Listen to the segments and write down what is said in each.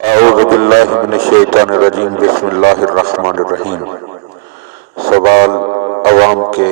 اعوذ باللہ من الشیطان الرجیم بسم اللہ الرحمن الرحیم۔ سوال عوام کے،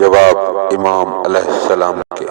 جواب امام علیہ السلام کے۔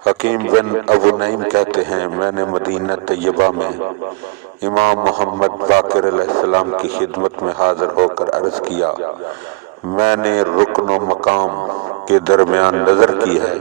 حکیم بن ابو نعیم کہتے ہیں، میں نے مدینہ طیبہ میں امام محمد باقر علیہ السلام کی خدمت میں حاضر ہو کر عرض کیا، میں نے رکن و مقام کے درمیان نظر کی ہے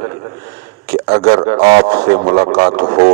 کہ اگر آپ سے ملاقات ہو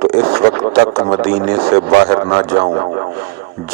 تو اس وقت تک مدینے سے باہر نہ جاؤں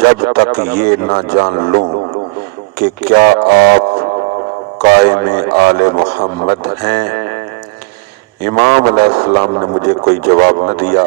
جب تک یہ نہ جان لوں کہ کیا آپ قائم آل محمد ہیں۔ امام علیہ السلام نے مجھے کوئی جواب نہ دیا۔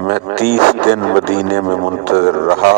میں 30 دن مدینے میں منتظر رہا،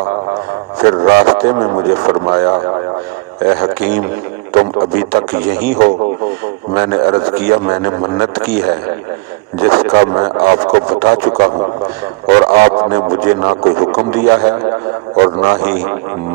پھر راستے میں مجھے فرمایا، اے حکیم تم ابھی تک یہیں ہو؟ میں نے عرض کیا، میں نے منت کی ہے جس کا میں آپ کو بتا چکا ہوں، اور آپ نے مجھے نہ کوئی حکم دیا ہے اور نہ ہی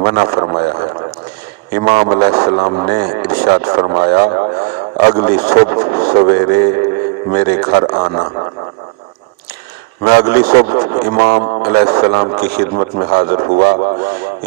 منع فرمایا ہے۔ امام علیہ السلام نے ارشاد فرمایا، اگلی صبح سویرے میرے گھر آنا۔ میں اگلی صبح امام علیہ السلام کی خدمت میں حاضر ہوا۔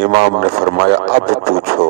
امام نے فرمایا، اب پوچھو۔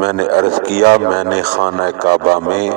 میں نے عرض کیا، میں نے خانہ کعبہ میں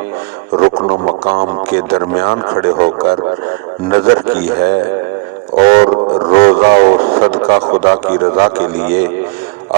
رکن و مقام کے درمیان کھڑے ہو کر نظر کی ہے اور روزہ و صدقہ خدا کی رضا کے لیے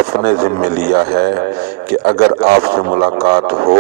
اپنے ذمہ لیا ہے کہ اگر آپ سے ملاقات ہو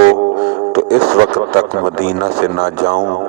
تو اس وقت تک مدینہ سے نہ جاؤں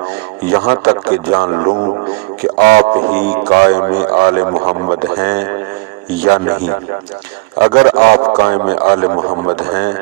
یہاں تک کہ جان لوں کہ آپ ہی قائم آل محمد ہیں یا نہیں۔ اگر آپ قائم آل محمد ہیں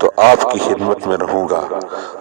تو آپ کی خدمت میں رہوں گا،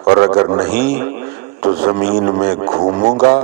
اور اگر نہیں تو زمین میں گھوموں گا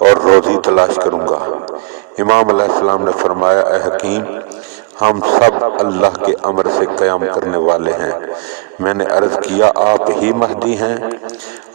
اور روزی تلاش کروں گا۔ امام علیہ السلام نے فرمایا، اے حکیم ہم سب اللہ کے امر سے قیام کرنے والے ہیں۔ میں نے عرض کیا، آپ ہی مہدی ہیں؟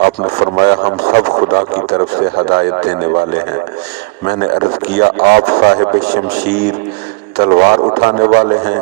آپ نے فرمایا، ہم سب خدا کی طرف سے ہدایت دینے والے ہیں۔ میں نے عرض کیا، آپ صاحب شمشیر تلوار اٹھانے والے ہیں؟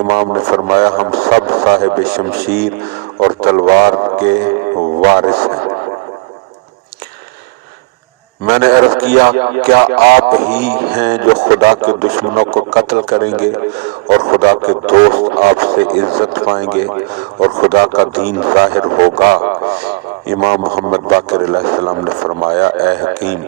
امام نے فرمایا، ہم سب صاحب شمشیر اور تلوار کے وارث ہیں۔ میں نے عرض کیا، کیا آپ ہی ہیں جو خدا کے دشمنوں کو قتل کریں گے اور خدا کے دوست آپ سے عزت پائیں گے اور خدا کا دین ظاہر ہوگا؟ امام محمد باقر علیہ السلام نے فرمایا، اے حکیم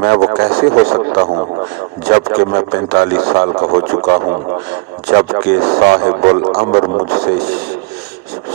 میں وہ کیسے ہو سکتا ہوں جبکہ میں 45 سال کا ہو چکا ہوں، جبکہ صاحب الامر مجھ سے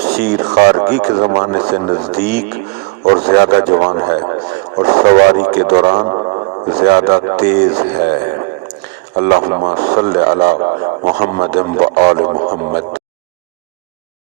شیر خارگی کے زمانے سے نزدیک اور زیادہ جوان ہے اور سواری کے دوران زیادہ تیز ہے۔ اللہم صلی علی محمد و آل محمد۔